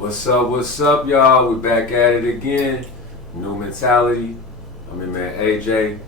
What's up, y'all? We back at it again. New mentality. I'm in man AJ.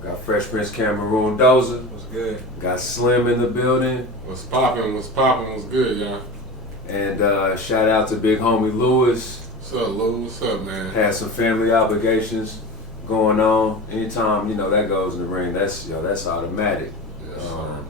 Got Fresh Prince Cameroon Dozer. What's good? Got Slim in the building. What's poppin', what's good, y'all? And shout out to big homie Lewis. What's up, Lou? What's up, man? Had some family obligations going on. Anytime, that goes in the ring, that's automatic. Yes, sir.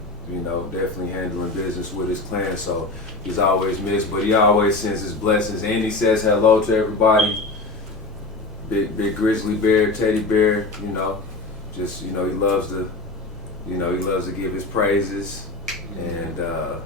Definitely handling business with his clan, so he's always missed, but he always sends his blessings, and he says hello to everybody. Big grizzly bear, teddy bear, he loves to, he loves to give his praises, and I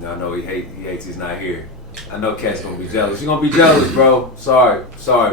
know he hates he's not here. I know Cat's gonna be jealous. You're gonna be jealous, bro. Sorry,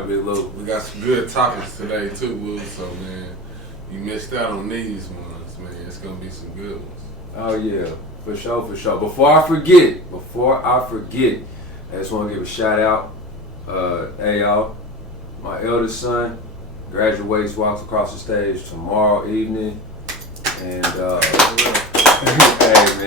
Big Lou. We got some good topics today too, Lou. So man, you missed out on these ones, man. It's gonna be some good ones. Oh yeah, for sure. Before I forget, I just want to give a shout out. Hey y'all, my eldest son graduates, walks across the stage tomorrow evening, and hey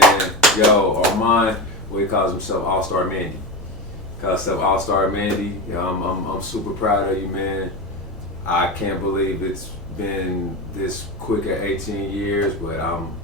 man, Armand, he calls himself All-Star Mandy. I'm super proud of you, man. I can't believe it's been this quick at 18 years, but I'm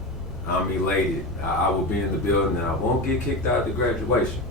elated. I will be in the building and I won't get kicked out at the graduation.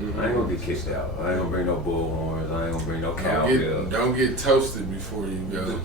I ain't gonna get kicked out. I ain't gonna bring no bullhorns. I ain't gonna bring no cowbell. Don't get toasted before you go.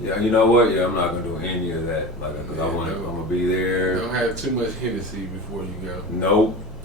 Yeah, you know what? Yeah, I'm not gonna do any of that. Cause I'm gonna be there. Don't have too much Hennessy before you go.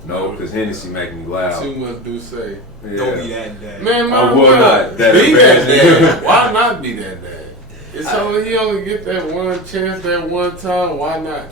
Nope, cause Hennessy make me loud. Too much do say. Yeah. Don't be that dad. Man, I will not. Be that dad. Why not be that dad? It's only he only get that one chance, that one time. Why not?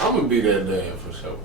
I'm gonna be that dad for sure.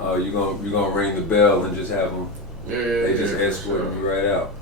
Oh, you gonna ring the bell and just have them? Yeah, They just escort me right out.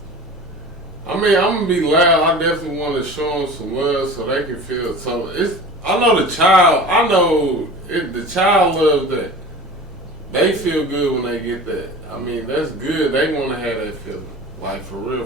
I mean, I'm gonna be loud. I definitely want to show them some love so they can feel something. I know the child. The child loves that. They feel good when they get that. I mean, that's good. They want to have that feeling, like for real.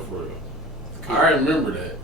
Cool. I remember that.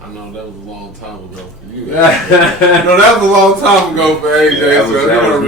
I know that was a long time ago for you. That was a long time ago for AJ. Yeah, that was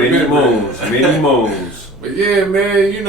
many moons. But yeah, man, you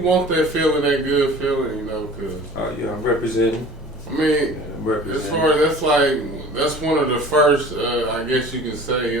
want that feeling, that good feeling, cause. Oh yeah, I'm representing. I mean, as far as that's one of the first, I guess you can say,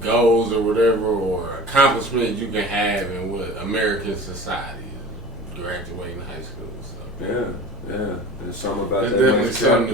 goals or whatever, or accomplishments you can have in what American society is, graduating high school. So. Yeah. There's something about it's that. Definitely something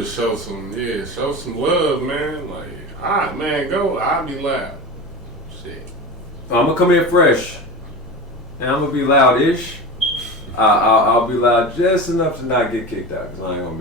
to show some love, man. Like, man, go. I'll be loud. Shit. I'm gonna come in fresh, and I'm gonna be loud-ish. I'll be loud just enough to not get kicked out, cause I ain't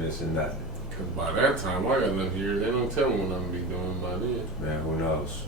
missing nothing. Cause by that time, I got enough years. They don't tell me what I'm gonna be doing by then. Man, who knows?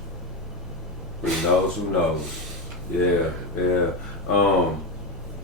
Who knows? Yeah.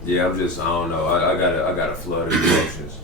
Yeah, I don't know. I got a flood of emotions.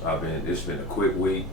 It's been a quick week.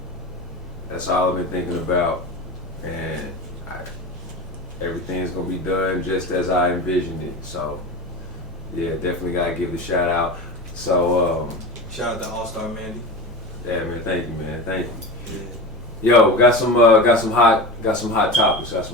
That's all I've been thinking about, and everything's gonna be done just as I envisioned it. So, yeah, definitely gotta give the shout out. So, shout out to All-Star Mandy. Yeah, man. Thank you, man. Thank you. Yeah. Yo, got some hot topics. Got some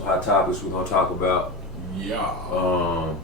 hot topics we're gonna talk about. Yeah.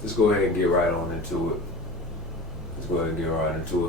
Let's go ahead and get right into it,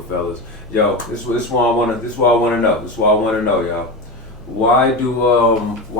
fellas. Yo, this is what I want to know, y'all. Why don't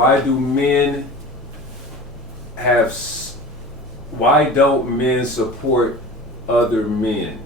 men support other men?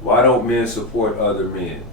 Why don't men support other men?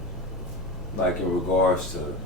Like in regards to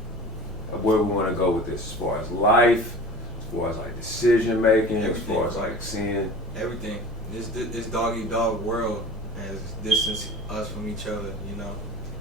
where we want to go with this, as far as life, as far as like decision making, as far as like seeing everything. This dog eat dog world has distanced us from each other,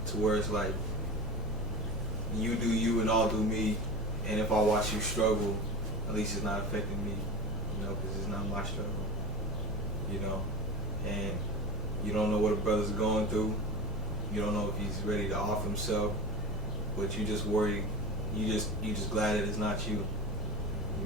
to where it's like you do you and I'll do me, and if I watch you struggle, at least it's not affecting me, because it's not my struggle, and you don't know what a brother's going through. You don't know if he's ready to off himself, but you just worry. You just glad that it's not you.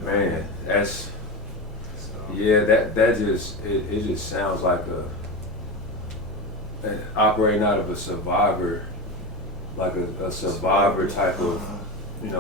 Man, that's that just sounds like operating out of a survivor, like a survivor type of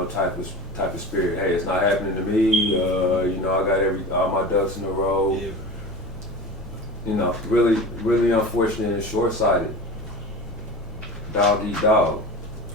type of spirit. Hey, it's not happening to me. I got all my ducks in a row. Yeah. Really, really unfortunate and short-sighted. Dog eat dog.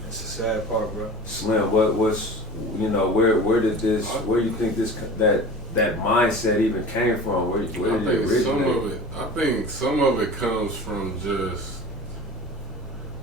It's the sad part, bro. Slim, what's where did this? Where do you think that mindset even came from? Where did it originate? I think some of it comes from just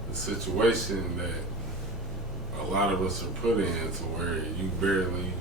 the situation that a lot of us are put in, to where you barely,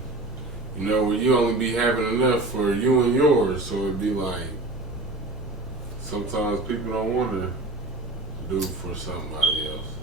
where you only be having enough for you and yours. So it'd be like, sometimes people don't want to do for somebody else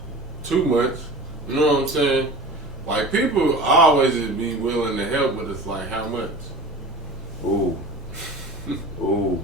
too much. You know what I'm saying? Like, people always be willing to help, but it's like, how much? Ooh. Ooh.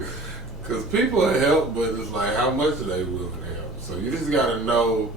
Because people will help, but it's like, how much are they willing to help? So you just got to know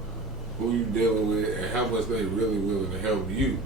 who you dealing with and how much they really willing to help you.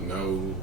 You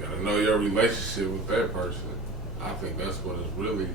got to know your relationship with that person. I think that's what it really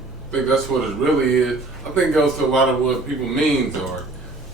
is. I think it goes to a lot of what people means are.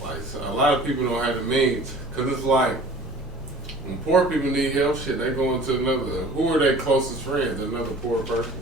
Like, so a lot of people don't have the means. Because it's like, when poor people need help, shit, they go into who are their closest friends? Another poor person.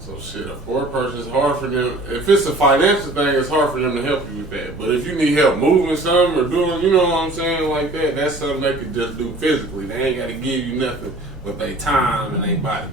So shit, a poor person, it's hard for them. If it's a financial thing, it's hard for them to help you with that. But if you need help moving something or doing, you know what I'm saying, like that, that's something they can just do physically. They ain't got to give you nothing but their time and their body.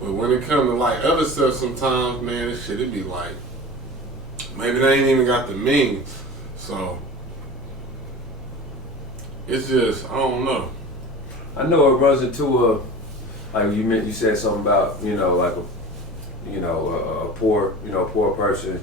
But when it comes to like other stuff, sometimes, man, this shit, it be like, maybe they ain't even got the means. So it's just, I don't know. I know it runs into like you said something about, like a poor person,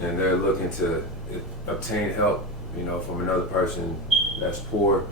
and they're looking to obtain help, from another person that's poor.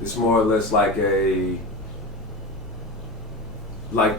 It's more or less like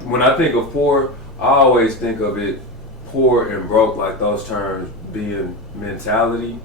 when I think of poor, I always think of it poor and broke, like those terms being mentality,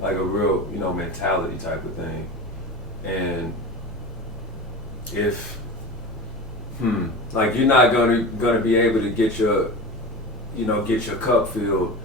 like a real, mentality type of thing. And if, like, you're not gonna be able to get your cup filled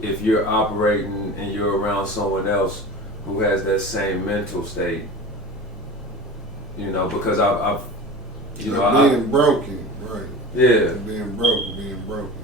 if you're operating and you're around someone else who has that same mental state. Because I've being broken, right? Yeah. Being broken,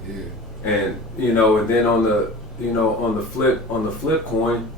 yeah. And and then on the flip coin,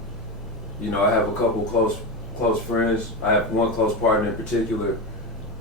I have a couple close friends. I have one close partner in particular.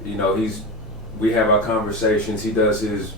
We have our conversations. He does his,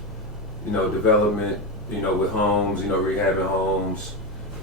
development, with homes, rehabbing homes,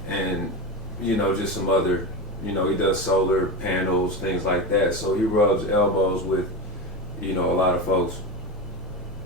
and just some other, he does solar panels, things like that. So he rubs elbows with, a lot of folks,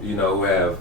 who have,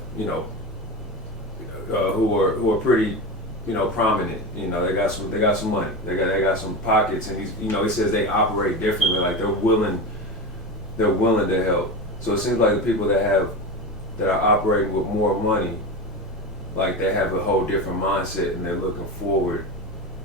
who are pretty, prominent. They got some money. They got some pockets, and he says they operate differently. Like they're willing to help. So it seems like the people that are operating with more money, like they have a whole different mindset, and they're looking forward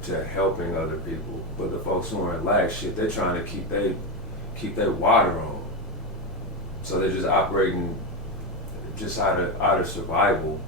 to helping other people. But the folks who are in lack, shit, they're trying to keep their water on. So they're just operating just out of survival.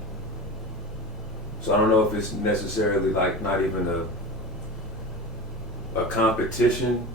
So I don't know if it's necessarily like not even a competition.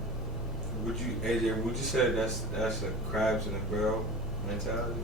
Would you say that's a crabs in a barrel mentality?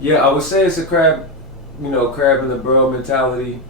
Yeah, I would say it's a crab in the barrel mentality.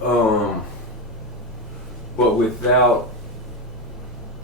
But without,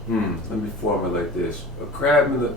let me formulate this: a crab in the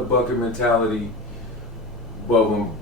bucket mentality. But when,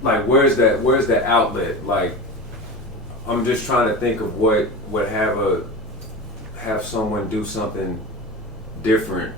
like, where's that outlet? Like, I'm just trying to think of what would have someone do something different,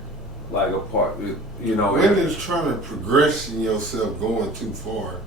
like a part, When it's trying to progress in yourself going too far,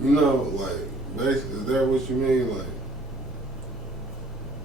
like, basically, is that what you mean? Like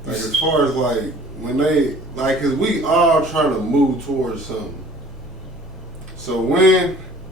as far as like when they, like, cause we all trying to move towards something. So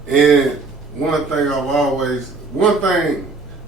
and one thing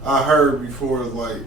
I heard before is like,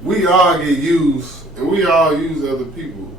we all get used, and we all use other people.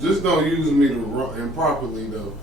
Just don't use me improperly though.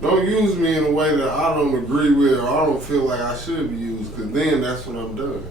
Don't use me in a way that I don't agree with or I don't feel like I should be used, because then that's when I'm done.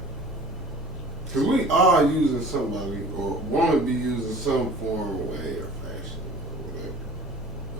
Cause we are using somebody or want to be using some form of way or fashion or whatever.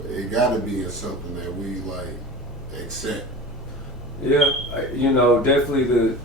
But it got to be in something that we like accept. Yeah, definitely the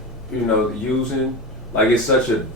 using, like it's such a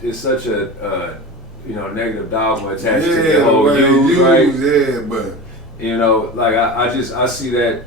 negative dogma attached to the whole way use, right? Yeah, but Like I see that.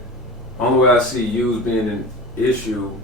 Only way I see use being an issue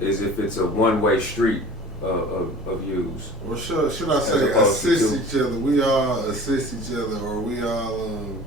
is if it's a one-way street of use. or should I say opposed to assist each other? We all assist each other, or we all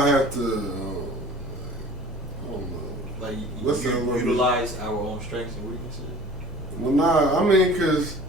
have to. I don't know. Like What's the word? utilize our own strengths and weaknesses. Well, nah, I mean, cause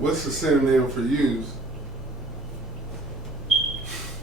what's the synonym for use?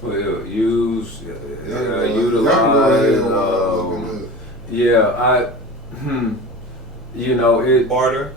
Well, use, Y'all utilize. go ahead, Yeah, it. Barter.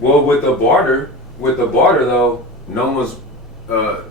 Well, with the barter though, no one's, the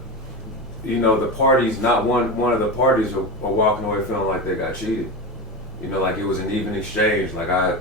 parties. Not one of the parties are walking away feeling like they got cheated. Like it was an even exchange. Like I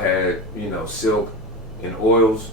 had silk and oils.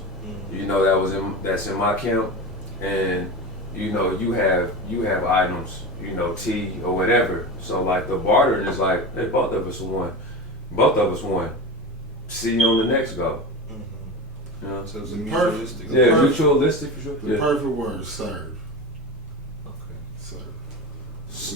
That's in my camp, and you have items, tea or whatever. So like the bartering is like, hey, both of us won. See you on the next go. So it's a Perfect. mutualistic. Yeah, perfect- mutualistic for sure. The Yeah. perfect word, serve. Okay. Serve.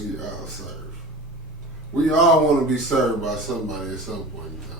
We all serve. We all want to be served by somebody at some point in time.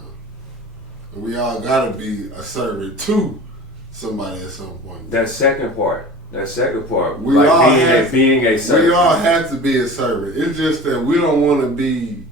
And we all gotta be a servant to somebody at some point. That second part, We like all have- being a servant. We all have to be a servant. It's just that we don't want to be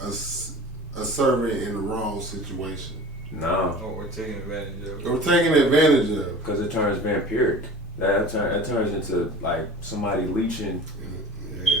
a servant in the wrong situation. No, Or we're taking advantage of. Or taken advantage of. because it turns vampiric. That turns into like somebody leeching. Yeah, man.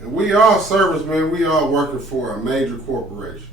And we all servants, man. We all working for a major corporation.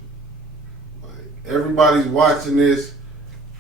Like everybody's watching this.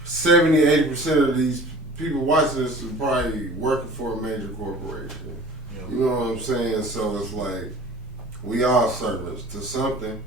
70-80% of these people watching this are probably working for a major corporation. Yeah. You know what I'm saying? So it's like we all servants to something,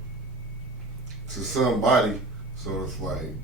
to somebody. So it's like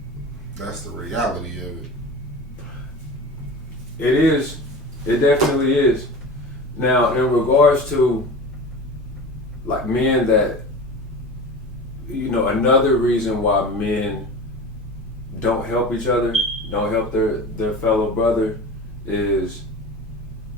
that's the reality of it. It is. It definitely is. Now, in regards to like men that, another reason why men don't help each other, don't help their fellow brother, is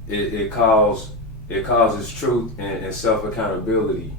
it causes truth and self accountability,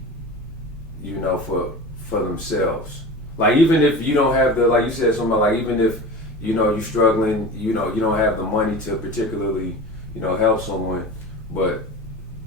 for themselves. Like even if you don't have the, like you said, something like even if you're struggling, you don't have the money to particularly help someone, but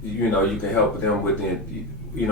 you can help them with the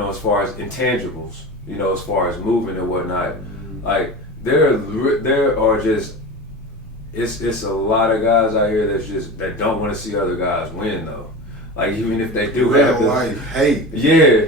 as far as intangibles, as far as moving and whatnot. Like there are just it's a lot of guys out here that don't want to see other guys win though. Like even if they do have Real the life hate. yeah.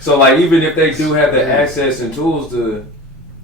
So like even if they do have the access and tools to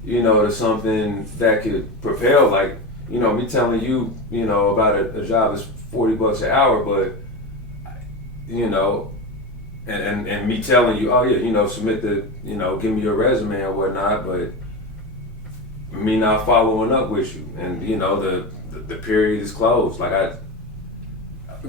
to something that could propel, like me telling you about a job that's $40 an hour, but and me telling you, oh yeah, submit the give me your resume or whatnot, but me not following up with you, and the period is closed. Like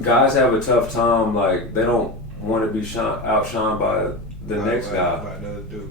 guys have a tough time, like they don't want to be outshined by the next guy. By another dude.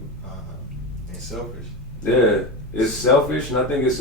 And selfish. Yeah, it's selfish, and I think it's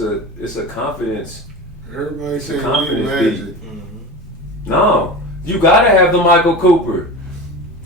a confidence. Everybody saying we confidence magic. No, you gotta have the Michael Cooper.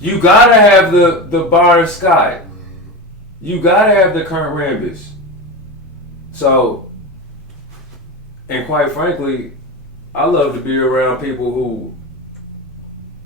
You gotta have the Byron Scott. You gotta have the Kurt Rambis. So, and quite frankly, I love to be around people who.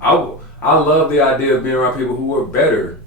I love the idea of being around people who are better,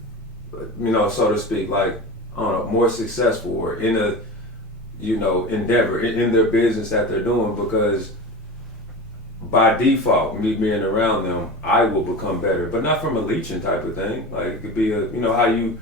so to speak, like I don't know, more successful or in a endeavor in their business that they're doing, because by default, me being around them, I will become better, but not from a leeching type of thing. Like it could be how you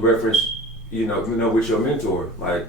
reference with your mentor, like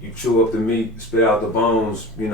you chew up the meat, spit out the bones, with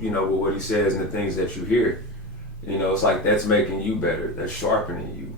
what he says and the things that you hear. It's like that's making you better, that's sharpening you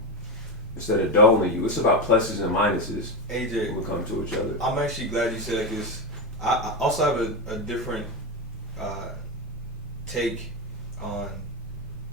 instead of dulling you. It's about pluses and minuses. AJ, when we come to each other. I'm actually glad you said that, because I also have a different take on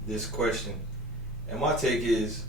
this question. And my take is,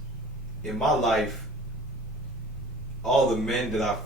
in my life, all the men that I've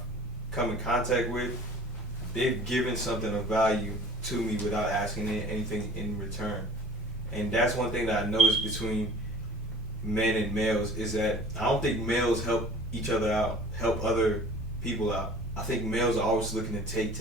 come in contact with, they've given something of value to me without asking anything in return. And that's one thing that I noticed between men and males is that I don't think males help each other out, help other people out. I think males are always looking to take,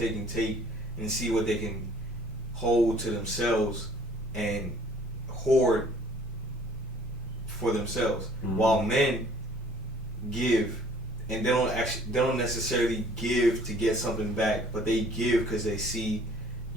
and see what they can hold to themselves and hoard for themselves. Mm-hmm. While men give, and they don't necessarily give to get something back, but they give because they see,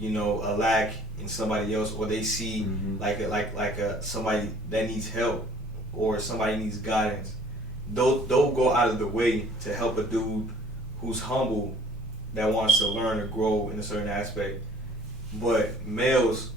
a lack in somebody else, or they see somebody that needs help, or somebody needs guidance. They'll go out of the way to help a dude who's humble, that wants to learn or grow in a certain aspect. But males,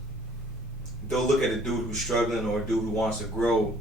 they'll look at a dude who's struggling or a dude who wants to grow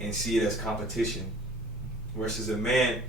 and see it as competition. Versus a man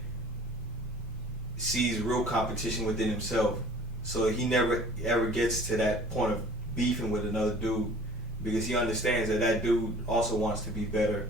sees real competition within himself. So he never ever gets to that point of beefing with another dude, because he understands that dude also wants to be better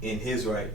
in his right,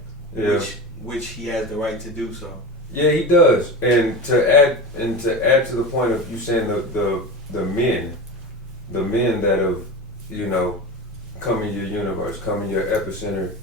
which he has the right to do so. Yeah, he does. And to add to the point of you saying the men that have, come in your universe, come in your epicenter,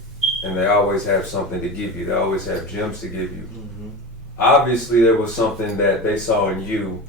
and they always have something to give you. They always have gems to give you. Mm-hmm. Obviously, there was something that they saw in you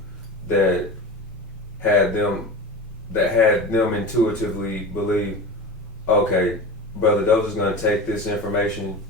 that had them intuitively believe, okay, Brother Doza's gonna take this information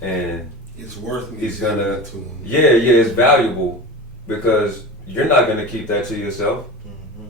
and it's worth me. He's gonna, to him. yeah, it's valuable, because you're not gonna keep that to yourself. Mm-hmm.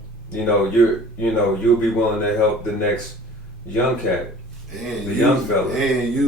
You'll be willing to help the next young cat, and the young fella.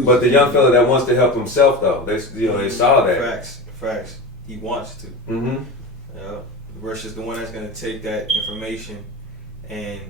But the young fella that wants to help himself though, they saw that. Facts. He wants to. Mm-hmm. Versus the one that's gonna take that information and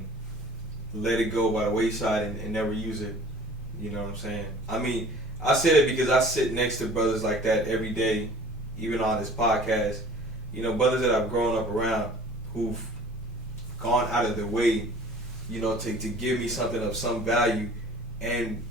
let it go by the wayside and never use it. You know what I'm saying? I mean, I say that because I sit next to brothers like that every day, even on this podcast. Brothers that I've grown up around who've gone out of their way, to give me something of some value. And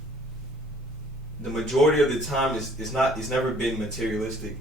the majority of the time it's never been materialistic.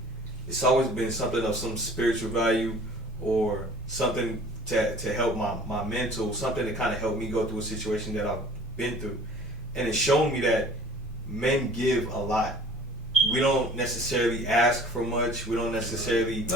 It's always been something of some spiritual value, or something to help my mental, something to kind of help me go through a situation that I've been through. And it's shown me that men give a lot. We don't necessarily ask for much. We don't necessarily,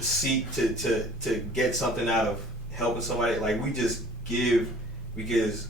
seek to get something out of helping somebody. Like, we just give because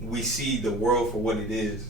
we see the world for what it is,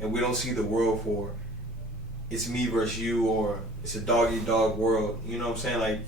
and we don't see the world for it's me versus you, or it's a dog-eat-dog world. You know what I'm saying? Like,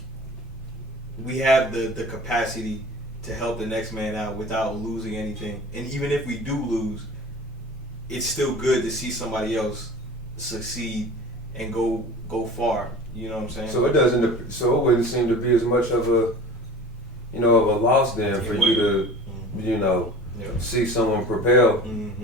we have the capacity to help the next man out without losing anything. And even if we do lose, it's still good to see somebody else succeed and go far. You know what I'm saying? So it wouldn't seem to be as much of a loss then for you to, see someone propel. Mm-hmm.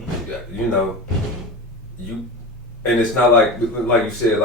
And it's not like you said,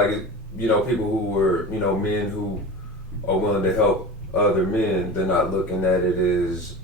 people who were, men who are willing to help other men, they're not looking at it as,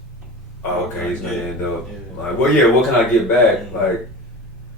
okay, he's gonna end up like, what can I get back? Mm-hmm. Like,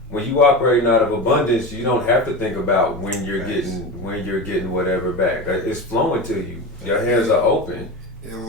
when you operating out of abundance, you don't have to think about when you're getting whatever back. It's flowing to you. Your hands are open. And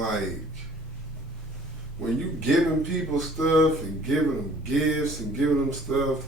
when you giving people stuff and giving them gifts and giving them stuff,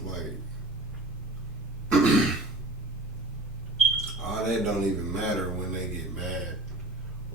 all that don't even matter when they get mad,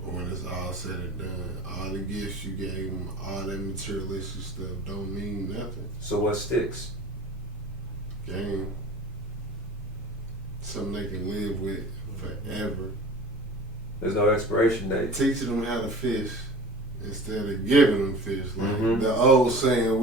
or when it's all said and done. All the gifts you gave them, all that materialistic stuff don't mean nothing. So what sticks? Game. Something they can live with forever. There's no expiration date. Teaching them how to fish instead of giving them fish. Like Mm-hmm. the old saying, a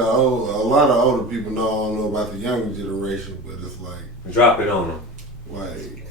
lot of older people don't know about the younger generation, but it's like, Drop it on them. like,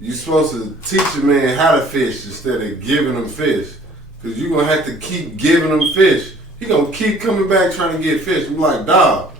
you're supposed to teach a man how to fish instead of giving him fish. Because you're going to have to keep giving him fish. He going to keep coming back trying to get fish. I'm like, dog,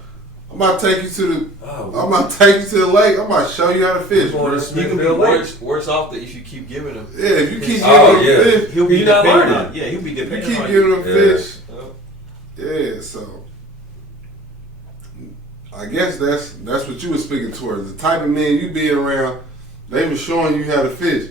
I'm about to take you to the. Oh, I'm about to take you to the lake. I'm about to show you how to fish. Going to You can be Smithville Lake. worse off if you keep giving him. Yeah, if you keep giving Oh, them yeah. fish, He'll be You're not dependent learning. on. Yeah, he'll be you dependent keep on giving you. them Yeah. fish. Yep. Yeah, so I guess that's what you were speaking towards. The type of men you being around, they were showing you how to fish.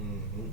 Mhm.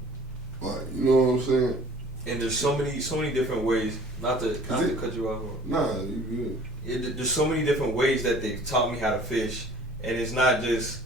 Like, you know what I'm saying? And there's so many different ways. Not to cut you off. Nah, you There's so many different ways that they've taught me how to fish, and it's not just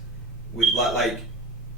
with like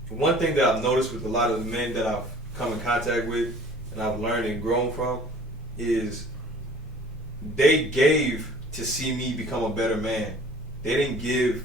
one thing that I've noticed with a lot of the men that I've come in contact with and I've learned and grown from is they gave to see me become a better man. They didn't give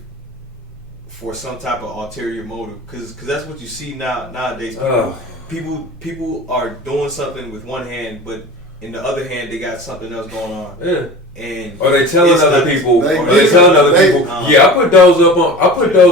for some type of ulterior motive, because that's what you see nowadays. Oh. People are doing something with one hand, but in the other hand they got something else going on. Yeah. And Or they telling it's other not- people. they- Or they telling other they- people. Yeah, I put those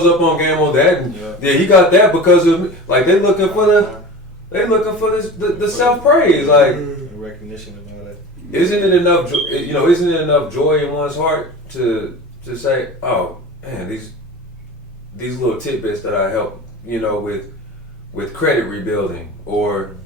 up on Game on that. And yeah, he got that because of me. Like they looking for the self praise. Like, recognition and all that. isn't it enough? Isn't it enough joy in one's heart to say, oh man, these little tidbits that I help, with credit rebuilding or,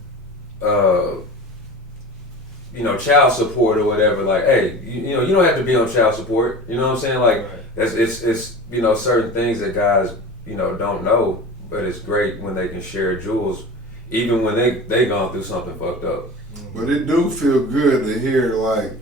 child support or whatever. Like, hey, you don't have to be on child support. You know what I'm saying? Like, Right. it's certain things that guys don't know, but it's great when they can share jewels, even when they gone through something fucked up. But it do feel good to hear, like,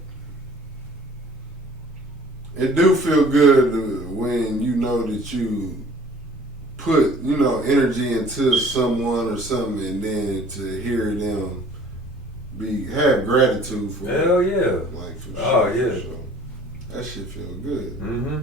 it do feel good when you know that you put, energy into someone or something, and then to hear them have gratitude for it. Hell yeah. Like, for sure. Oh, yeah. For sure. That shit feel good. Mm-hmm.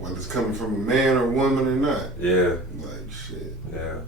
Whether it's coming from a man or woman or not. Yeah. Like, shit. Yeah.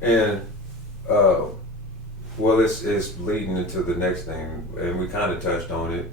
And well, it's leading into the next thing, and we kind of touched on it.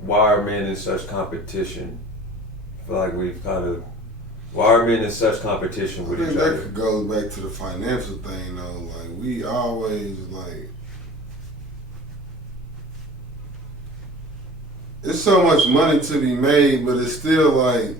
Why are men in such competition? I feel like why are men in such competition I with think each that other? could go back to the financial thing, though. Like, we always, like, it's so much money to be made, but it's still like,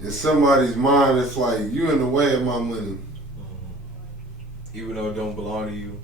in somebody's mind, it's like, you in the way of my money. Even though it don't belong to you.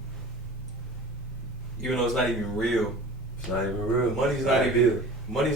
Even though it's not even real. It's not even real. Money's not even. Money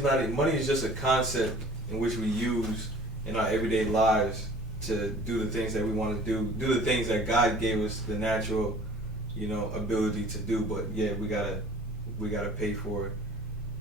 is just a concept in which we use in our everyday lives to do the things that we want to do the things that God gave us the natural, ability to do. But yeah, we gotta pay for it.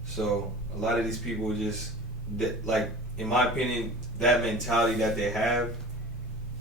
So a lot of these people just, like, in my opinion, that mentality that they have,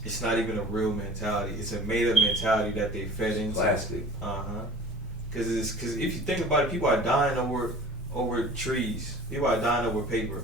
it's not even a real mentality. It's a made up mentality that they fed into. Plastic. Because if you think about it, people are dying over trees. People are dying over paper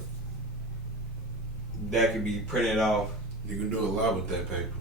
that could be printed off. You can do a lot with that paper.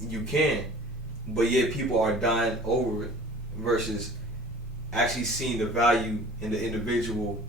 You can, but yet people are dying over it versus actually seeing the value in the individual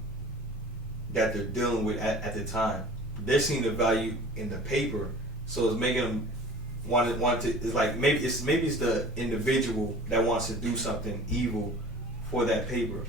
that they're dealing with at the time. They're seeing the value in the paper, so it's making them want to. It's like maybe it's the individual that wants to do something evil for that paper,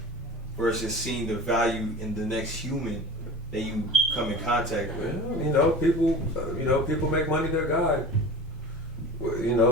versus seeing the value in the next human that you come in contact with. Well, people make money their God.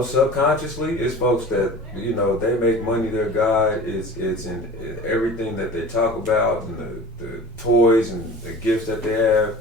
Subconsciously, it's folks that they make money their God. It's in everything that they talk about, and the toys and the gifts that they have.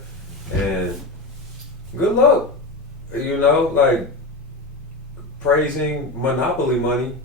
And good luck, like praising monopoly money.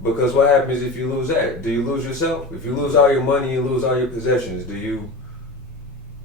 Because what happens if you lose that? Do you lose yourself? If you lose all your money, you lose all your possessions. Are you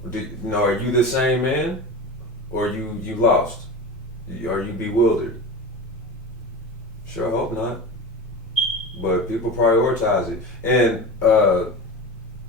the same man, or you lost? Are you bewildered? Sure hope not. But people prioritize it, and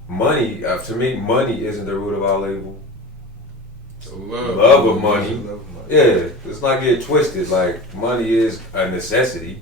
money. To me, money isn't the root of all evil. The love. Love of money. Love of money. Yeah, let's not get twisted. Like, money is a necessity,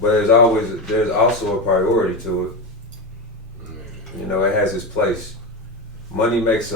but there's also a priority to it. It has its place. Money makes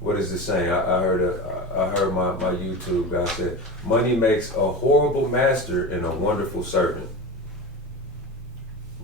what is this saying? I heard my YouTube guy said, money makes a horrible master and a wonderful servant.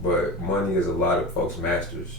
But money is a lot of folks' masters.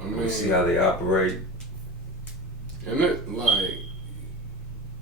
I We mean, see how they operate. and it like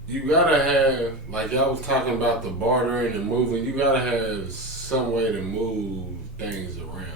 you gotta have, like y'all was talking about the bartering and moving. You gotta have some way to move things around.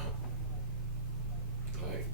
Like,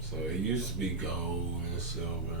so it used to be gold and silver.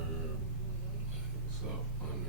So I mean,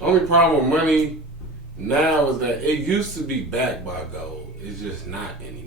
only problem with money now is that it used to be backed by gold. It's just not anymore.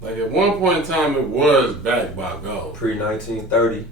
Like at one point in time, it was backed by gold. Pre-1930,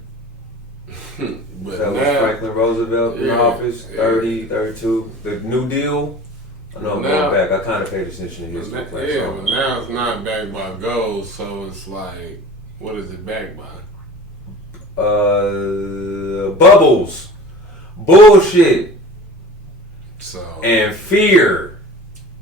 But that was now, Franklin Roosevelt in Yeah, office, yeah. 30, 32. The New Deal, I know I'm Now- going back. I kind of paid attention to but history na- class. yeah, so- but now it's not backed by gold, so it's like, what is it backed by? Bubbles, bullshit, So and fear.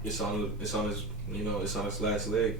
It's on his it's on his last leg.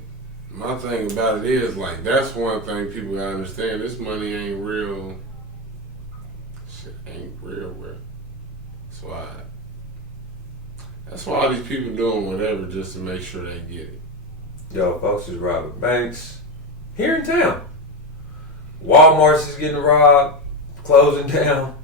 my thing about it is like that's one thing people gotta understand. This money ain't real. Shit ain't real. That's why all these people doing whatever just to make sure they get it. Yo, folks is robbing banks here in town. Walmart's is getting robbed, closing down.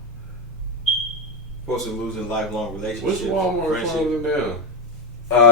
Supposed to losing lifelong What's relationships. Walmart friendship. closing down?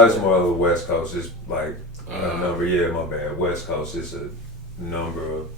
It's more of the West Coast. It's like a number. Yeah, my bad. West Coast. It's a number of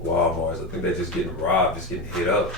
Walmarts. I think they're just getting robbed, just getting hit up.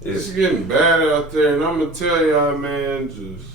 It's getting bad out there, and I'm gonna tell y'all, man, just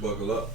Buckle up.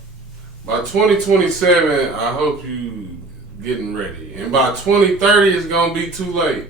by 2027, I hope you getting ready, and by 2030, it's gonna be too late.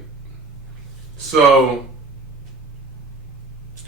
So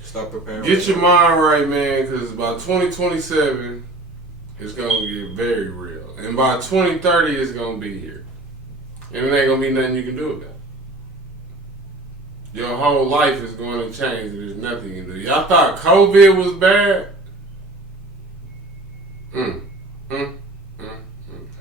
Start preparing. get your mind right, man, because by 2027, it's gonna get very real, and by 2030, it's gonna be here, and it ain't gonna be nothing you can do about it. Your whole life is going to change, and there's nothing you can do. Y'all thought COVID was bad?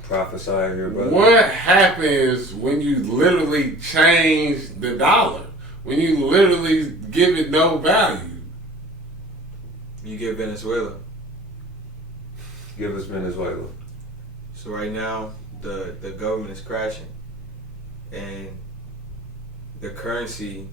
Prophesying here, brother. What happens when you literally change the dollar? When you literally give it no value? You get Venezuela. Give us Venezuela. So right now the government is crashing, and the currency,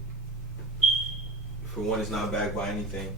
for one, is not backed by anything,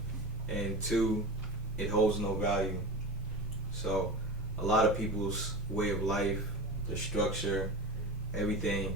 and two, it holds no value. So a lot of people's way of life, the structure, everything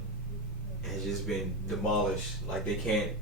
has just been demolished. Like they can't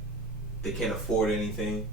afford anything.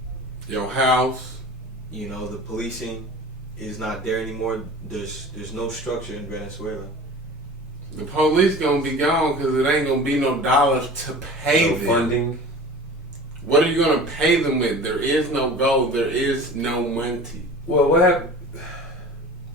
Your house? You know, the policing is not there anymore. There's no structure in Venezuela. The police gonna be gone because it ain't gonna be no dollars to pay No them. funding. What are you gonna pay them with? There is no gold. There is no money. Well, what happened?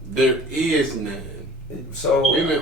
There is none. So We've been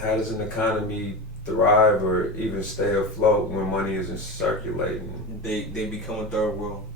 how does an economy thrive or even stay afloat when money isn't circulating? They become a third world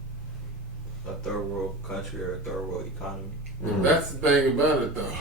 country or a third world economy. That's the thing about it, though.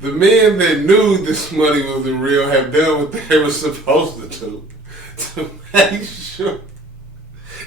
The men that knew this money wasn't real have done what they were supposed to do to make sure.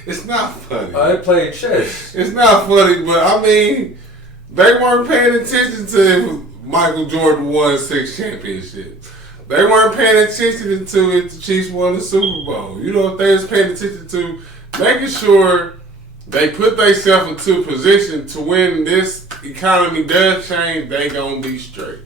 It's not funny. I played chess. It's not funny, but I mean, they weren't paying attention to if Michael Jordan won 6 championships. They weren't paying attention to if the Chiefs won the Super Bowl. You know what they was paying attention to? Making sure they put themselves into a position to when this economy does change, they gonna be straight.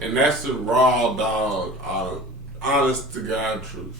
And that's the raw dog, honest to God truth.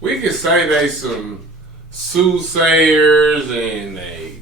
We can say they some soothsayers and they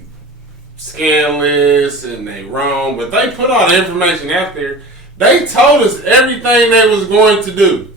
scandalous and they wrong, but they put all the information out there. They told us everything they was going to do.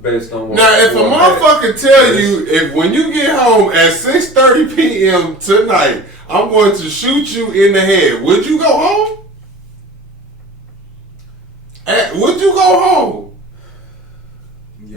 Based on what? Now, if a what- motherfucker tell you, if when you get home at 6:30 p.m. tonight, I'm going to shoot you in the head, would you go home? Would you go home?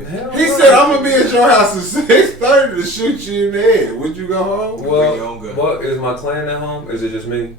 Hell He no. said, I'm going to be at your house at 6:30 to shoot you in the head. Would you go home? Bring your own Well, gun. what is my clan at home? Is it just me?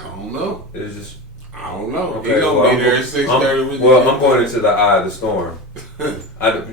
I don't know. It's just I don't know. okay. He gonna well, be there at 6:30 with you. Well, I'm going into the eye of the storm. But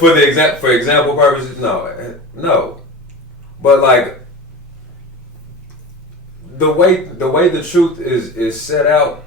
for example purposes, no. But like, the way the truth is set out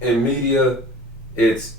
in media, it's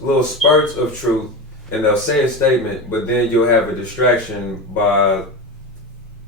little spurts of truth, and they'll say a statement, but then you'll have a distraction by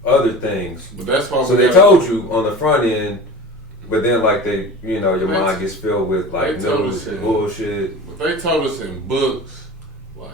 other things. But that's why So they told you on the front end, but then like your They- mind gets filled with like they told news us and in- bullshit. But they told us in books, like,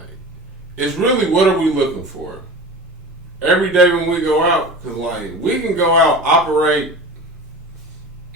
it's really what are we looking for? Every day when we go out, because, like, we can go out, operate,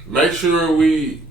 make sure we,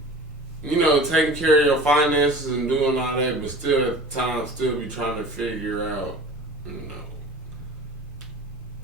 taking care of your finances and doing all that, but still at the time, still be trying to figure out,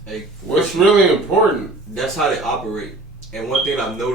Hey, what's really important. that's how they operate. And one thing I've noticed.